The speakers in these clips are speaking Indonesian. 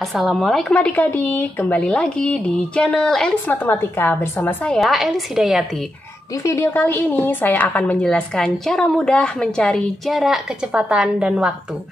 Assalamualaikum adik-adik, kembali lagi di channel Elis Matematika bersama saya Elis Hidayati. Di video kali ini saya akan menjelaskan cara mudah mencari jarak, kecepatan, dan waktu.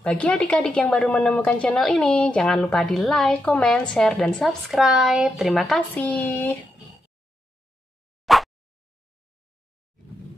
Bagi adik-adik yang baru menemukan channel ini, jangan lupa di like, comment, share, dan subscribe. Terima kasih.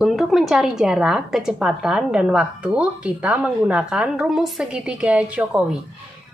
Untuk mencari jarak, kecepatan, dan waktu, kita menggunakan rumus segitiga Jokowi.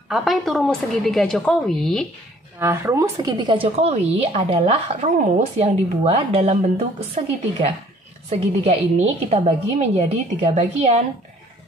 Apa itu rumus segitiga Jokowi? Nah, rumus segitiga Jokowi adalah rumus yang dibuat dalam bentuk segitiga. Segitiga ini kita bagi menjadi 3 bagian.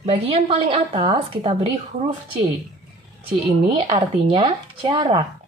Bagian paling atas kita beri huruf C. C ini artinya jarak.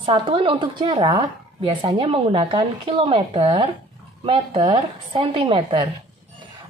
Satuan untuk jarak biasanya menggunakan kilometer, meter, sentimeter.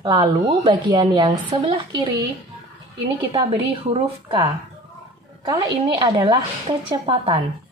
Lalu bagian yang sebelah kiri ini kita beri huruf K. K ini adalah kecepatan.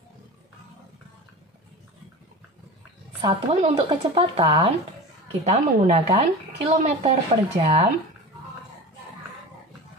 Satuan untuk kecepatan kita menggunakan kilometer per jam,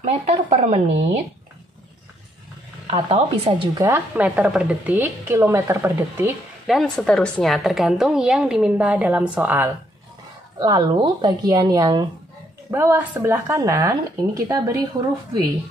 meter per menit, atau bisa juga meter per detik, kilometer per detik, dan seterusnya, tergantung yang diminta dalam soal. Lalu bagian yang bawah sebelah kanan, ini kita beri huruf W.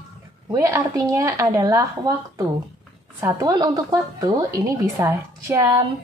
W artinya adalah waktu. Satuan untuk waktu ini bisa jam,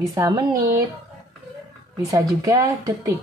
bisa menit, bisa juga detik.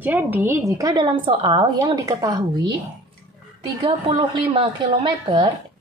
Jadi, jika dalam soal yang diketahui 35 km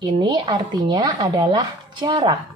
ini artinya adalah jarak.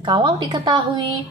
Kalau diketahui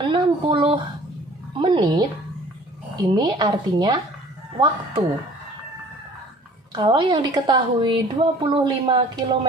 60 menit, ini artinya waktu. Kalau yang diketahui 25 km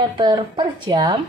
per jam,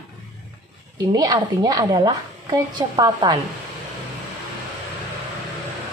ini artinya adalah kecepatan.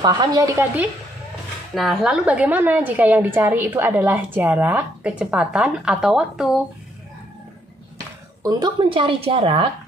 Paham ya adik-adik? Nah, lalu bagaimana jika yang dicari itu adalah jarak, kecepatan, atau waktu? Untuk mencari jarak,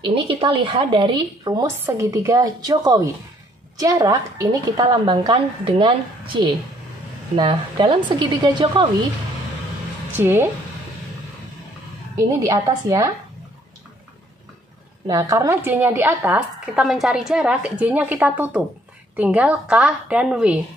ini kita lihat dari rumus segitiga Jokowi. Jarak ini kita lambangkan dengan J. Nah, dalam segitiga Jokowi, J ini di atas ya. Nah, karena J-nya di atas, kita mencari jarak, J-nya kita tutup. Tinggal K dan W.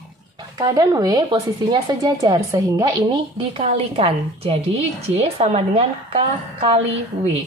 K dan W posisinya sejajar, sehingga ini dikalikan. Jadi, J sama dengan K kali W.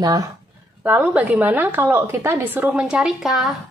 Nah, lalu bagaimana kalau kita disuruh mencari K?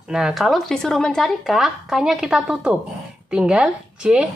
Nah, kalau disuruh mencari K, K-nya kita tutup. Tinggal J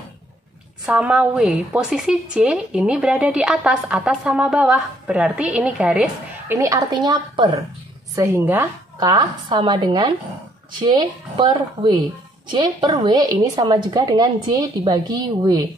sama W. Posisi J ini berada di atas sama bawah. Berarti ini garis, ini artinya per. Sehingga K sama dengan J per W. J per W ini sama juga dengan J dibagi W.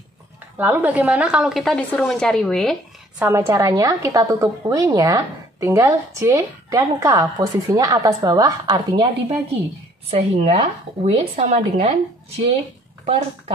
Lalu bagaimana kalau kita disuruh mencari W? Sama caranya kita tutup W-nya, tinggal J dan K. Posisinya atas bawah artinya dibagi. Sehingga W sama dengan J per K.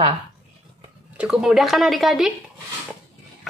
Cukup mudah kan adik-adik?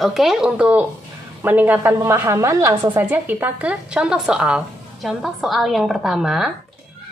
Oke, untuk meningkatkan pemahaman langsung saja kita ke contoh soal. Contoh soal yang pertama.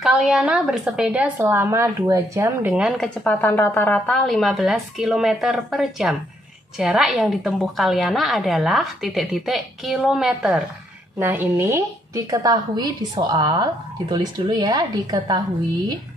Kalyana bersepeda selama 2 jam dengan kecepatan rata-rata 15 km per jam. Jarak yang ditempuh Kalyana adalah titik-titik kilometer. Nah, ini diketahui di soal, ditulis dulu ya, diketahui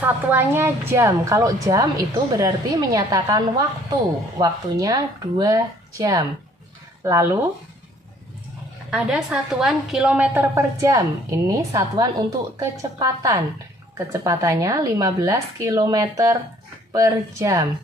satuannya jam. Kalau jam itu berarti menyatakan waktu. Waktunya 2 jam. Lalu ada satuan kilometer per jam. Ini satuan untuk kecepatan. Kecepatannya 15 km per jam.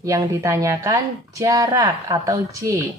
Yang ditanyakan jarak atau J.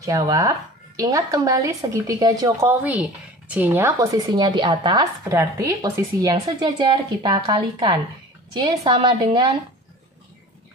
Jawab, ingat kembali segitiga Jokowi. J-nya posisinya di atas, berarti posisi yang sejajar kita kalikan. J sama dengan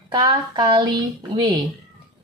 K kali W.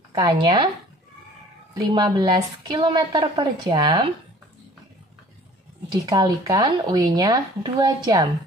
K-nya 15 km per jam dikalikan W-nya 2 jam.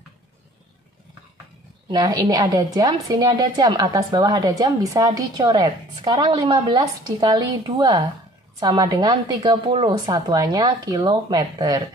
Nah, ini ada jam, sini ada jam, atas bawah ada jam, bisa dicoret. Sekarang 15 dikali 2 sama dengan 30, satuannya kilometer.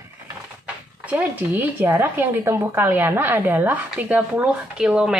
Jadi, jarak yang ditempuh Kalyana adalah 30 km.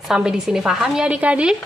Sampai di sini paham ya adik-adik?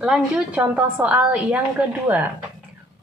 Lanjut contoh soal yang kedua.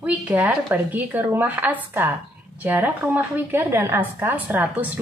Wigar pergi ke rumah Aska. Jarak rumah Wigar dan Aska 120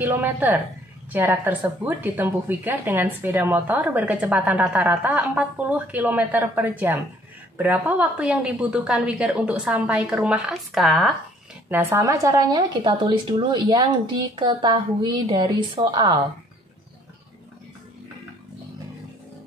km. Jarak tersebut ditempuh Wigar dengan sepeda motor berkecepatan rata-rata 40 km per jam. Berapa waktu yang dibutuhkan Wigar untuk sampai ke rumah Aska? Nah, sama caranya kita tulis dulu yang diketahui dari soal.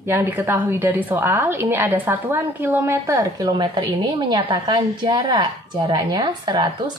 Yang diketahui dari soal, ini ada satuan kilometer. Kilometer ini menyatakan jarak. Jaraknya 120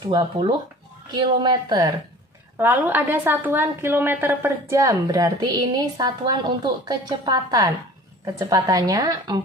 km. Lalu ada satuan kilometer per jam. Berarti ini satuan untuk kecepatan. Kecepatannya 40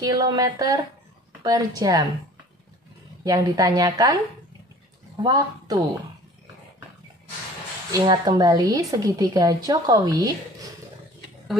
km per jam. Yang ditanyakan waktu. Ingat kembali segitiga Jokowi. W,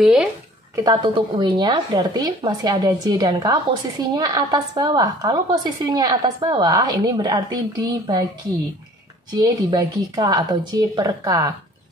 kita tutup W-nya, berarti masih ada J dan K, posisinya atas bawah. Kalau posisinya atas bawah, ini berarti dibagi. J dibagi K atau J per K.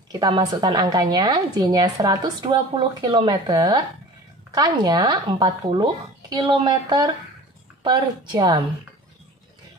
Kita masukkan angkanya, J-nya 120 km, K-nya 40 km per jam.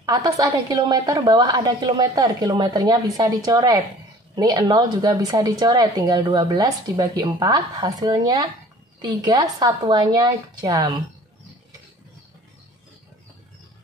Atas ada kilometer, bawah ada kilometer. Kilometernya bisa dicoret. Ini 0 juga bisa dicoret, tinggal 12 dibagi 4, hasilnya 3 satuannya jam.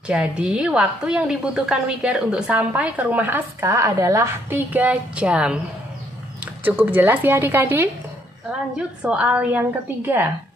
Jadi, waktu yang dibutuhkan Wigar untuk sampai ke rumah Aska adalah 3 jam. Cukup jelas ya adik-adik? Lanjut soal yang ketiga.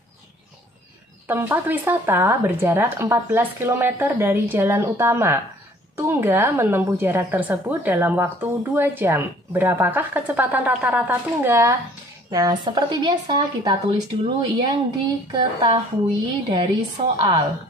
Tempat wisata berjarak 14 km dari jalan utama. Tungga menempuh jarak tersebut dalam waktu 2 jam. Berapakah kecepatan rata-rata Tungga? Nah, seperti biasa kita tulis dulu yang diketahui dari soal.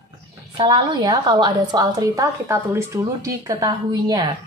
Selalu ya, kalau ada soal cerita kita tulis dulu diketahuinya.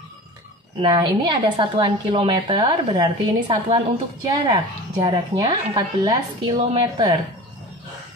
Nah, ini ada satuan kilometer, berarti ini satuan untuk jarak. Jaraknya 14 km.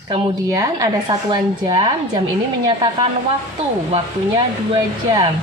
Kemudian ada satuan jam, jam ini menyatakan waktu. Waktunya 2 jam.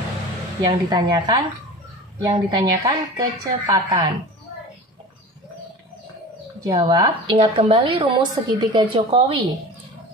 Yang ditanyakan kecepatan. Jawab, ingat kembali rumus segitiga Jokowi.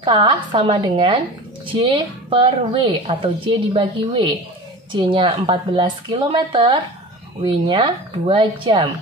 K sama dengan J per W atau J dibagi W. J-nya 14 km, W-nya 2 jam.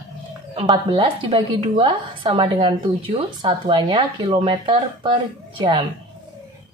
14 dibagi 2 sama dengan 7, satuannya kilometer per jam.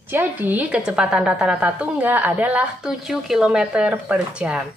Jadi, kecepatan rata-rata Tungga adalah 7 km per jam.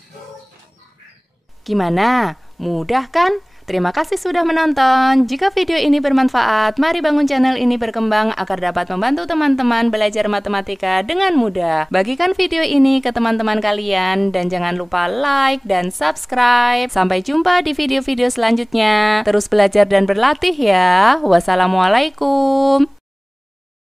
Gimana? Mudah kan? Terima kasih sudah menonton. Jika video ini bermanfaat, mari bangun channel ini berkembang agar dapat membantu teman-teman belajar matematika dengan mudah. Bagikan video ini ke teman-teman kalian dan jangan lupa like dan subscribe. Sampai jumpa di video-video selanjutnya. Terus belajar dan berlatih ya. Wassalamualaikum.